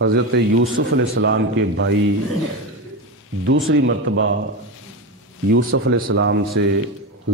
حضرت یوسف علیہ السلام کے بھائی دوسری مرتبہ یوسف علیہ السلام سے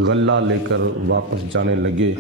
غلہ لے کر واپس جانے لگے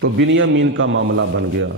تو بنیامین کا معاملہ بن گیا۔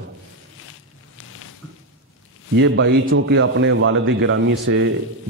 یہ بھائی چونکہ اپنے والد گرامی سے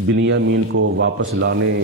بنیامین کو واپس لانے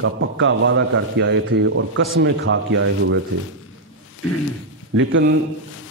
کا پکا وعدہ کر کے آئے تھے اور قسمیں کھا کے آئے ہوئے تھے، لیکن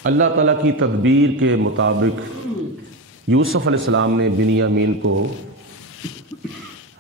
اللہ تعالیٰ کی تدبیر کے مطابق یوسف علیہ السلام نے بنیامین کو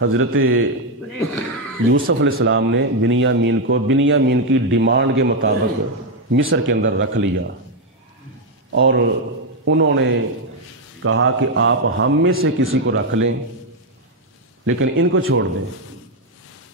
حضرت یوسف علیہ السلام نے بنیامین کی ڈیمانڈ کے مطابق مصر کے اندر رکھ لیا، اور انہوں نے کہا کہ آپ ہم میں سے کسی کو رکھ لیں لیکن ان کو چھوڑ دیں۔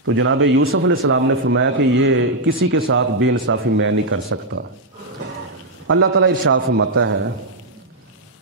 تو جناب یوسف علیہ السلام نے فرمایا کہ یہ کسی کے ساتھ بے انصافی میں نہیں کر سکتا۔ اللہ تعالیٰ ارشاد فرماتا ہے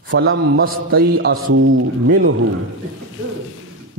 فَلَمَّا اسْتَيْأَسُوا مِنْهُ،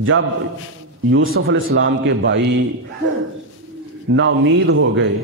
جب یوسف علیہ السلام کے بھائی نا امید ہو گئے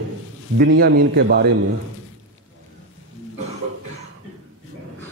بنیامین کے بارے میں،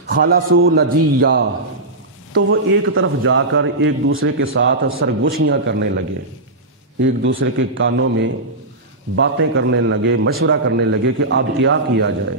خَلَصُوا نَجِيًّا، تو وہ ایک طرف جا کر ایک دوسرے کے ساتھ سرگوشیاں کرنے لگے، ایک دوسرے کے کانوں میں باتیں کرنے لگے، مشورہ کرنے لگے کہ اب کیا کیا جائے۔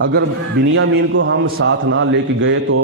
اگر بنیامین کو ہم ساتھ نہ لے کے گئے تو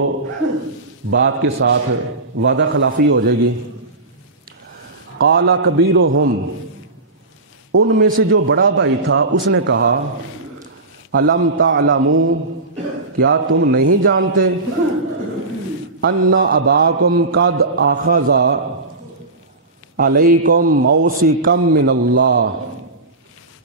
بات کے ساتھ وعدہ خلافی ہو جائے گی۔ قال کبیرہم، ان میں سے جو بڑا بھائی تھا اس نے کہا الم تعلموا، کیا تم نہیں جانتے ان اباکم قد اخذ علیکم موثقا من اللہ،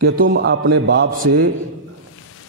کہ تم اپنے باپ سے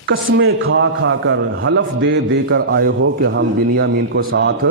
قسمیں کھا کھا کر حلف دے دے کر آئے ہو کہ ہم بنیامین کو ساتھ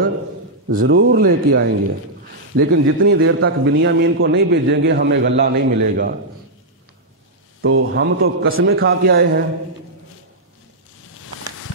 ضرور لے کے آئیں گے، لیکن جتنی دیر تک بنیامین کو نہیں بھیجیں گے ہمیں غلہ نہیں ملے گا۔ تو ہم تو قسمیں کھا کے آئے ہیں۔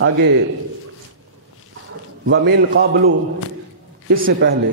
آگے وَمِن قَبْلُ، اس سے پہلے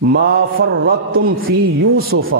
مَا فَرَّطْتُمْ فِي يُوسُفَ،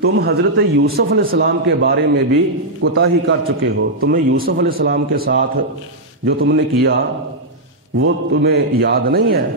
تم حضرت یوسف علیہ السلام کے بارے میں بھی کوتاہی کر چکے ہو، تمہیں یوسف علیہ السلام کے ساتھ جو تم نے کیا وہ تمہیں یاد نہیں ہے۔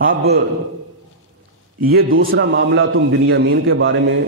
اب یہ دوسرا معاملہ تم بنیامین کے بارے میں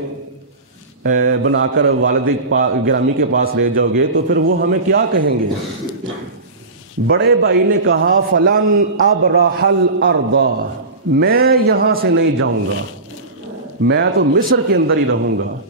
بنا کر والد گرامی کے پاس لے جاؤ گے تو پھر وہ ہمیں کیا کہیں گے۔ بڑے بھائی نے کہا فلن ابرح الارض، میں یہاں سے نہیں جاؤں گا، میں تو مصر کے اندر ہی رہوں گا،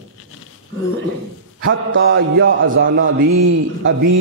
حتی یأذن لی ابی،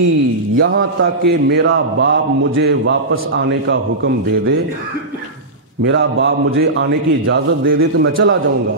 یہاں تک کہ میرا باپ مجھے واپس آنے کا حکم دے دے، میرا باپ مجھے آنے کی اجازت دے دے تو میں چلا جاؤں گا۔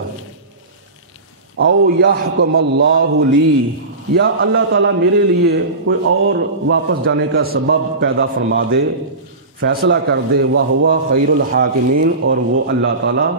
او یحکم اللہ لی، یا اللہ تعالیٰ میرے لیے کوئی اور واپس جانے کا سبب پیدا فرما دے، فیصلہ کر دے، وَهُوَ خَيْرُ الْحَاكِمِينَ، اور وہ اللہ تعالیٰ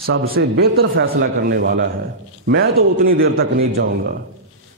سب سے بہتر فیصلہ کرنے والا ہے۔ میں تو اتنی دیر تک نہیں جاؤں گا،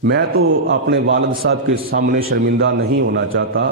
میں تو اپنے والد صاحب کے سامنے شرمندہ نہیں ہونا چاہتا،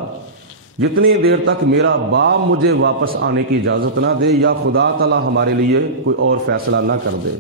جتنی دیر تک میرا باپ مجھے واپس آنے کی اجازت نہ دے یا خدا تعالیٰ ہمارے لیے کوئی اور فیصلہ نہ کر دے۔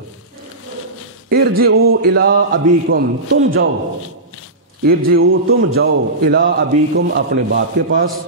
ارجعوا الی ابیکم، تم جاؤ، ارجعوا تم جاؤ، الی ابیکم اپنے باپ کے پاس،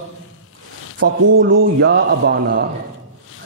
فقولوا یا ابانا،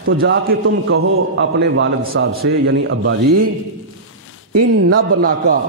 تو جا کے تم کہو اپنے والد صاحب سے یعنی ابا جی، ان ابناکا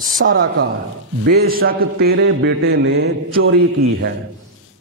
سرقا، بے شک تیرے بیٹے نے چوری کی ہے،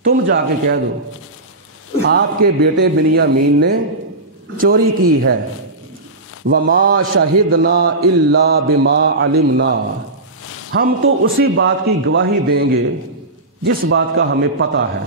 تم جا کے کہہ دو آپ کے بیٹے بنیامین نے چوری کی ہے۔ وما شہدنا الا بما علمنا، ہم تو اسی بات کی گواہی دیں گے جس بات کا ہمیں پتہ ہے،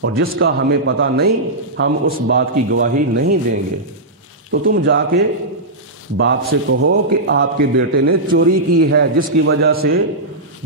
اور جس کا ہمیں پتہ نہیں ہم اس بات کی گواہی نہیں دیں گے۔ تو تم جا کے باپ سے کہو کہ آپ کے بیٹے نے چوری کی ہے، جس کی وجہ سے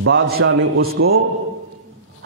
بادشاہ نے اس کو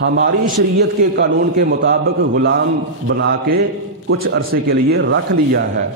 ہماری شریعت کے قانون کے مطابق غلام بنا کے کچھ عرصے کے لیے رکھ لیا ہے۔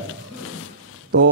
تو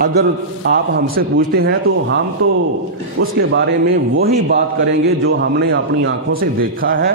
اگر آپ ہم سے پوچھتے ہیں تو ہم تو اس کے بارے میں وہی بات کریں گے جو ہم نے اپنی آنکھوں سے دیکھا ہے۔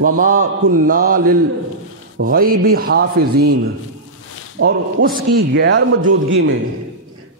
وما كنا للغیب حافظین، اور اس کی غیر موجودگی میں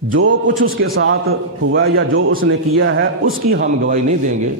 جو کچھ اس کے ساتھ ہوا یا جو اس نے کیا ہے اس کی ہم گواہی نہیں دیں گے،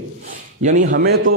یعنی ہمیں تو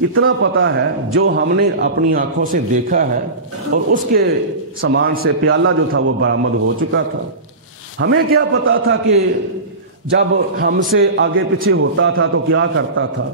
اتنا پتہ ہے جو ہم نے اپنی آنکھوں سے دیکھا ہے، اور اس کے سامان سے پیالہ جو تھا وہ برآمد ہو چکا تھا۔ ہمیں کیا پتا تھا کہ جب ہم سے آگے پیچھے ہوتا تھا تو کیا کرتا تھا؟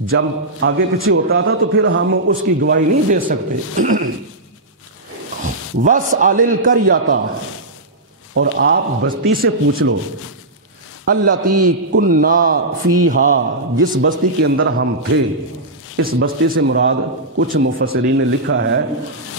جب آگے پیچھے ہوتا تھا تو پھر ہم اس کی گواہی نہیں دے سکتے۔ وَاسْأَلِ الْقَرْيَةَ، اور آپ بستی سے پوچھ لو، الَّتِي كُنَّا فِيهَا، جس بستی کے اندر ہم تھے۔ اس بستی سے مراد کچھ مفسرین نے لکھا ہے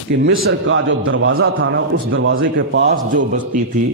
کہ مصر کا جو دروازہ تھا نا، اس دروازے کے پاس جو بستی تھی،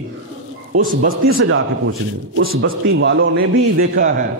اس بستی سے جا کے پوچھ لیں۔ اس بستی والوں نے بھی دیکھا ہے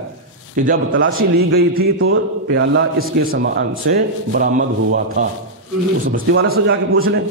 کہ جب تلاشی لی گئی تھی تو پیالہ اس کے سامان سے برآمد ہوا تھا۔ اس بستی والے سے جا کے پوچھ لیں۔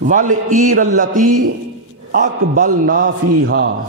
وَالْعِيرَ الَّتِي أَقْبَلْنَا فِيهَا،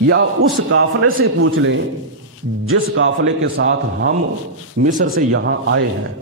یا اس قافلے سے پوچھ لیں جس قافلے کے ساتھ ہم مصر سے یہاں آئے ہیں۔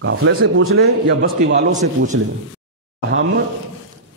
قافلے سے پوچھ لیں یا بستی والوں سے پوچھ لیں۔ ہم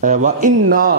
وَإِنَّا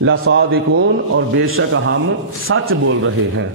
لَصَادِقُونَ، اور بے شک ہم سچ بول رہے ہیں۔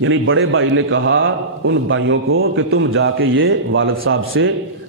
یعنی بڑے بھائی نے کہا ان بھائیوں کو کہ تم جا کے یہ والد صاحب سے،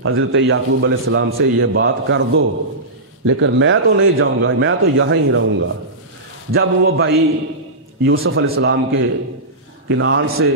حضرت یعقوب علیہ السلام سے یہ بات کر دو، لیکن میں تو نہیں جاؤں گا، میں تو یہاں ہی رہوں گا۔ جب وہ بھائی یوسف علیہ السلام کے کنعان سے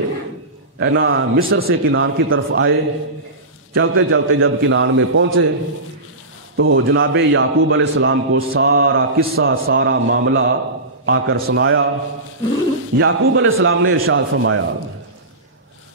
مصر سے کنعان کی طرف آئے، چلتے چلتے جب کنعان میں پہنچے تو جناب یعقوب علیہ السلام کو سارا قصہ، سارا معاملہ آ کر سنایا۔ یعقوب علیہ السلام نے ارشاد فرمایا،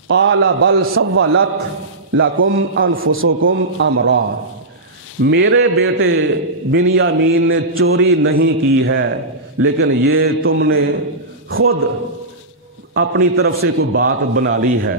قال بل سولت لکم انفسکم امرا، میرے بیٹے بنیامین نے چوری نہیں کی ہے، لیکن یہ تم نے خود اپنی طرف سے کوئی بات بنا لی ہے۔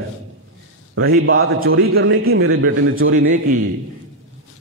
رہی بات چوری کرنے کی، میرے بیٹے نے چوری نہیں کی۔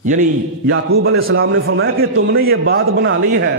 یعنی یعقوب علیہ السلام نے فرمایا کہ تم نے یہ بات بنا لی ہے۔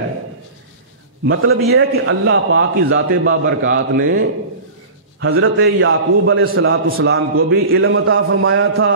مطلب یہ ہے کہ اللہ پاک کی ذات بابرکات نے حضرت یعقوب علیہ السلام کو بھی علم عطا فرمایا تھا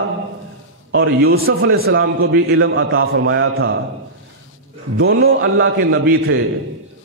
اور یوسف علیہ السلام کو بھی علم عطا فرمایا تھا۔ دونوں اللہ کے نبی تھے،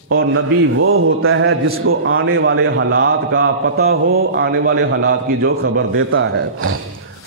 اور نبی وہ ہوتا ہے جس کو آنے والے حالات کا پتہ ہو، آنے والے حالات کی جو خبر دیتا ہے۔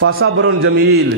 فصبر جمیل،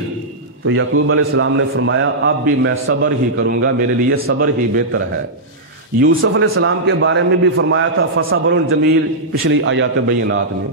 تو یعقوب علیہ السلام نے فرمایا اب بھی میں صبر ہی کروں گا، میرے لیے صبر ہی بہتر ہے۔ یوسف علیہ السلام کے بارے میں بھی فرمایا تھا فصبر جمیل پچھلی آیات بینات میں،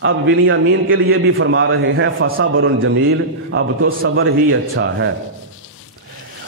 اب بنیامین کے لیے بھی فرما رہے ہیں فصبر جمیل، اب تو صبر ہی اچھا ہے۔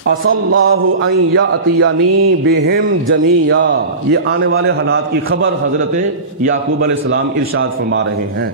عسى اللہ ان یأتینی بہم جمیعا، یہ آنے والے حالات کی خبر حضرت یعقوب علیہ السلام ارشاد فرما رہے ہیں۔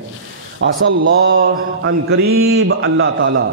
عسى اللہ، ان قریب اللہ تعالی،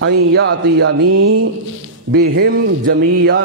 ان یأتینی بہم جمیعا،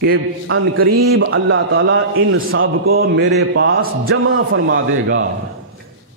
کہ ان قریب اللہ تعالیٰ ان سب کو میرے پاس جمع فرما دے گا۔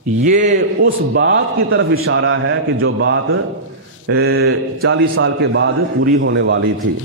یہ اس بات کی طرف اشارہ ہے کہ جو بات 40 سال کے بعد پوری ہونے والی تھی۔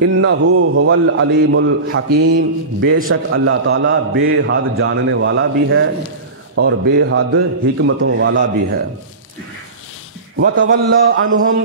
انہ هو العلیم الحکیم، بے شک اللہ تعالیٰ بے حد جاننے والا بھی ہے اور بے حد حکمتوں والا بھی ہے۔ وَتَوَلَّى عَنْهُمْ،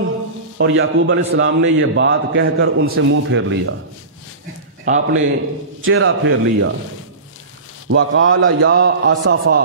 اور یعقوب علیہ السلام نے یہ بات کہہ کر ان سے منہ پھیر لیا، آپ نے چہرہ پھیر لیا۔ وَقَالَ يَا أَسَفَا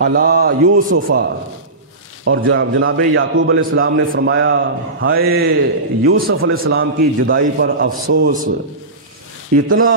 عَلَى يُوسُفَ، اور جناب یعقوب علیہ السلام نے فرمایا ہائے یوسف علیہ السلام کی جدائی پر افسوس، اتنا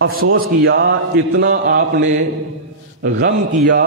افسوس کیا، اتنا آپ نے غم کیا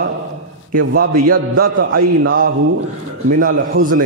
کہ وَابْيَضَّتْ عَيْنَاهُ مِنَ الْحُزْنِ،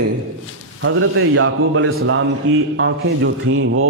حضرت یعقوب علیہ السلام کی آنکھیں جو تھیں وہ،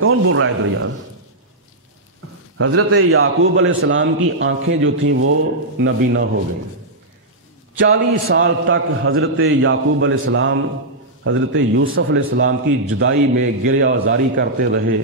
کون بول رہا ہے ادھر یار؟ حضرت یعقوب علیہ السلام کی آنکھیں جو تھیں وہ نبینہ ہو گئیں۔ 40 سال تک حضرت یعقوب علیہ السلام حضرت یوسف علیہ السلام کی جدائی میں گریہ وزاری کرتے رہے،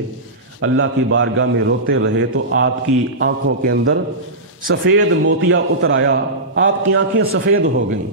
اللہ کی بارگاہ میں روتے رہے، تو آپ کی آنکھوں کے اندر سفید موتیا اتر آیا، آپ کی آنکھیں سفید ہو گئیں،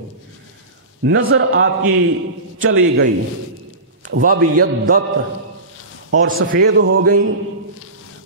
نظر آپ کی چلی گئی۔ وَابْيَضَّتْ، اور سفید ہو گئیں،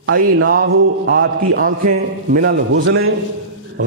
عَيْنَاهُ، آپ کی آنکھیں، مِنَ الْحُزْنِ،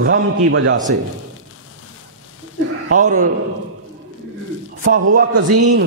غم کی وجہ سے، اور فَهُوَ كَظِيمٌ،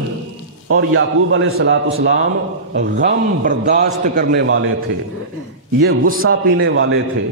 اور یعقوب علیہ السلام غم برداشت کرنے والے تھے، یہ غصہ پینے والے تھے،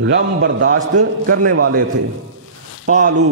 غم برداشت کرنے والے تھے۔ قالو،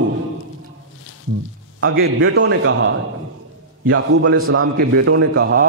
آگے بیٹوں نے کہا، یعقوب علیہ السلام کے بیٹوں نے کہا،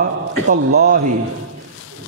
اللہ،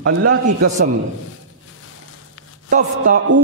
اللہ کی قسم، تفتعو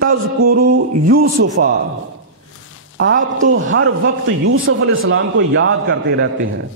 تذکرو یوسفا، آپ تو ہر وقت یوسف علیہ السلام کو یاد کرتے رہتے ہیں،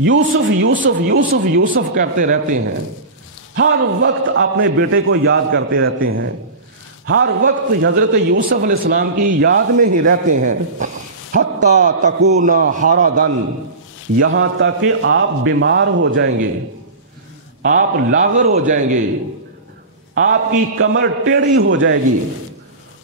یوسف یوسف یوسف یوسف کرتے رہتے ہیں، ہر وقت اپنے بیٹے کو یاد کرتے رہتے ہیں، ہر وقت حضرت یوسف علیہ السلام کی یاد میں ہی رہتے ہیں۔ حتیٰ تکونا حردن، یہاں تک کہ آپ بیمار ہو جائیں گے، آپ لاغر ہو جائیں گے، آپ کی کمر ٹیڑھی ہو جائے گی۔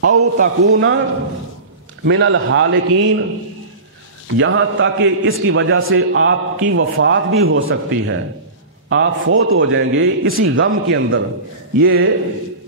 او تکونا من الحالکین، یہاں تک کہ اس کی وجہ سے آپ کی وفات بھی ہو سکتی ہے، آپ فوت ہو جائیں گے اسی غم کے اندر۔ یہ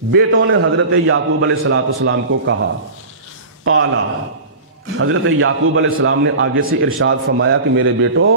بیٹوں نے حضرت یعقوب علیہ السلام کو کہا۔ قالا، حضرت یعقوب علیہ السلام نے آگے سے ارشاد فرمایا کہ میرے بیٹو،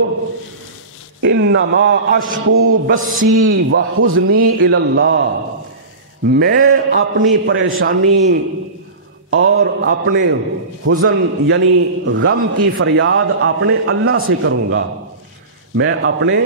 انما اشکو بسی وحزنی الی اللہ، میں اپنی پریشانی اور اپنے حزن یعنی غم کی فریاد اپنے اللہ سے کروں گا، میں اپنے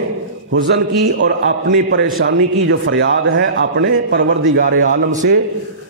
حزن کی اور اپنی پریشانی کی جو فریاد ہے اپنے پروردگار عالم سے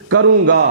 کروں گا۔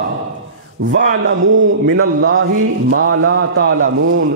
وَاعْلَمُوا مِنَ اللَّهِ مَا لَا تَعْلَمُونَ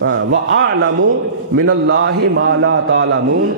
وَأَعْلَمُوا مِنَ اللَّهِ مَا لَا تَعْلَمُونَ،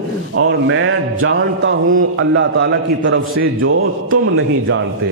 اور میں جانتا ہوں اللہ تعالیٰ کی طرف سے جو تم نہیں جانتے۔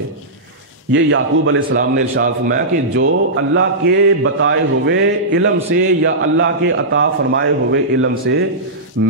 یہ یعقوب علیہ السلام نے ارشاد فرمایا کہ جو اللہ کے بتائے ہوئے علم سے یا اللہ کے عطا فرمائے ہوئے علم سے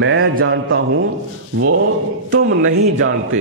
میں جانتا ہوں وہ تم نہیں جانتے۔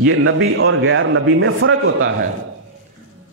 یہ نبی اور غیر نبی میں فرق ہوتا ہے۔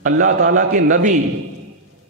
اللہ تعالیٰ کے نبی،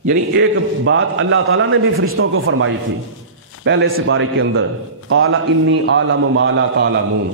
یعنی ایک بات اللہ تعالیٰ نے بھی فرشتوں کو فرمائی تھی پہلے سپارے کے اندر، قال انی اعلم ما لا تعلمون،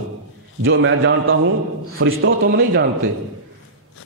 جو میں جانتا ہوں فرشتوں تم نہیں جانتے۔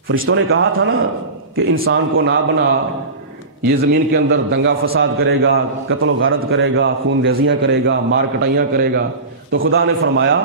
فرشتوں نے کہا تھا نا کہ انسان کو نہ بنا، یہ زمین کے اندر دنگا فساد کرے گا، قتل و غارت کرے گا، خون ریزیاں کرے گا، مار کٹائیاں کرے گا، تو خدا نے فرمایا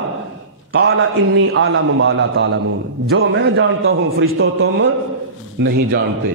قال انی اعلم ما لا تعلمون، جو میں جانتا ہوں فرشتوں تم نہیں جانتے۔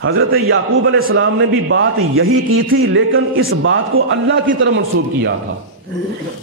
حضرت یعقوب علیہ السلام نے بھی بات یہی کی تھی، لیکن اس بات کو اللہ کی طرف منسوب کیا تھا،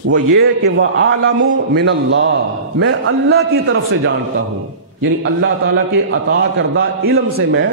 وہ یہ کہ وَأَعْلَمُ مِنَ اللَّهِ، میں اللہ کی طرف سے جانتا ہوں، یعنی اللہ تعالیٰ کے عطا کردہ علم سے میں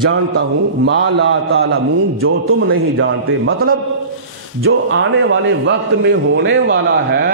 جانتا ہوں، ما لا تعلمون، جو تم نہیں جانتے، مطلب جو آنے والے وقت میں ہونے والا ہے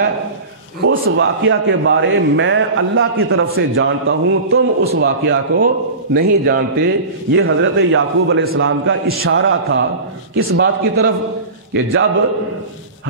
اس واقعہ کے بارے میں اللہ کی طرف سے جانتا ہوں، تم اس واقعہ کو نہیں جانتے۔ یہ حضرت یعقوب علیہ السلام کا اشارہ تھا کس بات کی طرف، کہ جب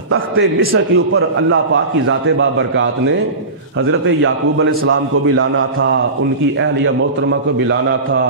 تخت مصر کے اوپر اللہ پاک کی ذات بابرکات نے حضرت یعقوب علیہ السلام کو بھی لانا تھا، ان کی اہلیہ محترمہ کو بھی لانا تھا،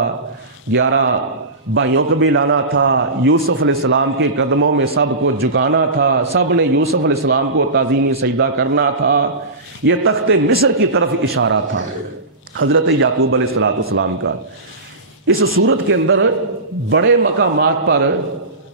11 بھائیوں کو بھی لانا تھا، یوسف علیہ السلام کے قدموں میں سب کو جھکانا تھا، سب نے یوسف علیہ السلام کو تعظیمی سجدہ کرنا تھا، یہ تخت مصر کی طرف اشارہ تھا حضرت یعقوب علیہ السلام کا۔ اس صورت کے اندر بڑے مقامات پر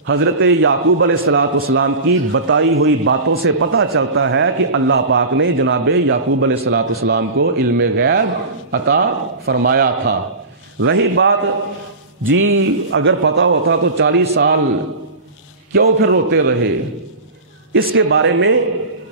حضرت یعقوب علیہ السلام کی بتائی ہوئی باتوں سے پتہ چلتا ہے کہ اللہ پاک نے جناب یعقوب علیہ السلام کو علم غیب عطا فرمایا تھا۔ رہی بات جی اگر پتہ ہوتا تو 40 سال کیوں پھر روتے رہے، اس کے بارے میں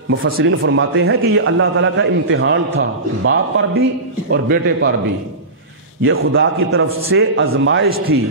مفسرین فرماتے ہیں کہ یہ اللہ تعالیٰ کا امتحان تھا، باپ پر بھی اور بیٹے پر بھی، یہ خدا کی طرف سے آزمائش تھی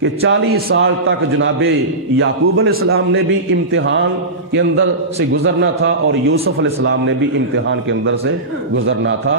کہ 40 سال تک جناب یعقوب علیہ السلام نے بھی امتحان کے اندر سے گزرنا تھا اور یوسف علیہ السلام نے بھی امتحان کے اندر سے گزرنا تھا،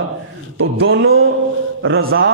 تو دونوں رضا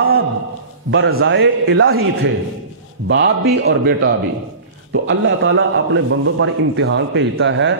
برضائے الہی تھے، باپ بھی اور بیٹا بھی۔ تو اللہ تعالیٰ اپنے بندوں پر امتحان بھیجتا ہے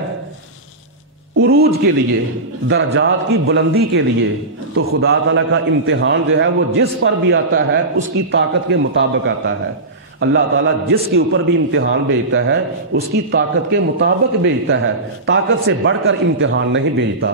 عروج کے لیے، درجات کی بلندی کے لیے، تو خدا تعالیٰ کا امتحان جو ہے وہ جس پر بھی آتا ہے اس کی طاقت کے مطابق آتا ہے۔ اللہ تعالیٰ جس کے اوپر بھی امتحان بھیجتا ہے اس کی طاقت کے مطابق بھیجتا ہے، طاقت سے بڑھ کر امتحان نہیں بھیجتا۔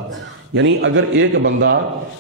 یعنی اگر ایک بندہ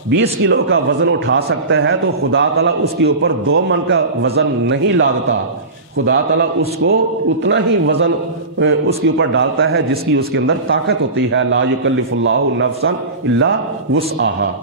20 کلو کا وزن اٹھا سکتا ہے تو خدا تعالیٰ اس کے اوپر 2 من کا وزن نہیں لادتا، خدا تعالیٰ اس کو اتنا ہی وزن اس کے اوپر ڈالتا ہے جس کی اس کے اندر طاقت ہوتی ہے، لا یکلف اللہ نفسا الا وسعها۔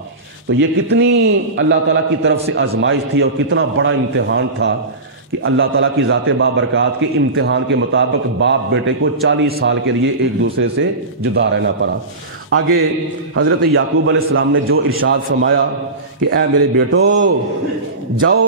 تو یہ کتنی اللہ تعالیٰ کی طرف سے آزمائش تھی اور کتنا بڑا امتحان تھا کہ اللہ تعالیٰ کی ذات بابرکات کے امتحان کے مطابق باپ بیٹے کو 40 سال کے لیے ایک دوسرے سے جدا رہنا پڑا۔ آگے حضرت یعقوب علیہ السلام نے جو ارشاد فرمایا کہ اے میرے بیٹو جاؤ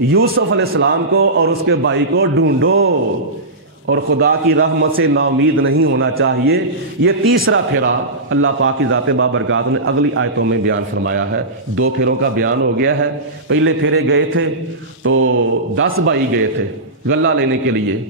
یوسف علیہ السلام کو اور اس کے بھائی کو ڈھونڈو، اور خدا کی رحمت سے نا امید نہیں ہونا چاہیے۔ یہ تیسرا پھیرا اللہ پاک کی ذات بابرکات نے اگلی آیتوں میں بیان فرمایا ہے۔ 2 پھیروں کا بیان ہو گیا ہے۔ پہلے پھیرے گئے تھے تو 10 بھائی گئے تھے غلہ لینے کے لیے،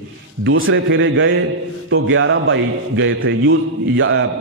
دوسرے پھیرے گئے تو 11 بھائی گئے تھے،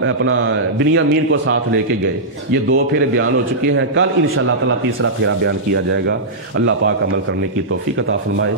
اپنا بنیامین کو ساتھ لے کے گئے۔ یہ 2 پھیرے بیان ہو چکے ہیں۔ کل انشاءاللہ تعالیٰ تیسرا پھیرا بیان کیا جائے گا۔ اللہ پاک عمل کرنے کی توفیق عطا فرمائے۔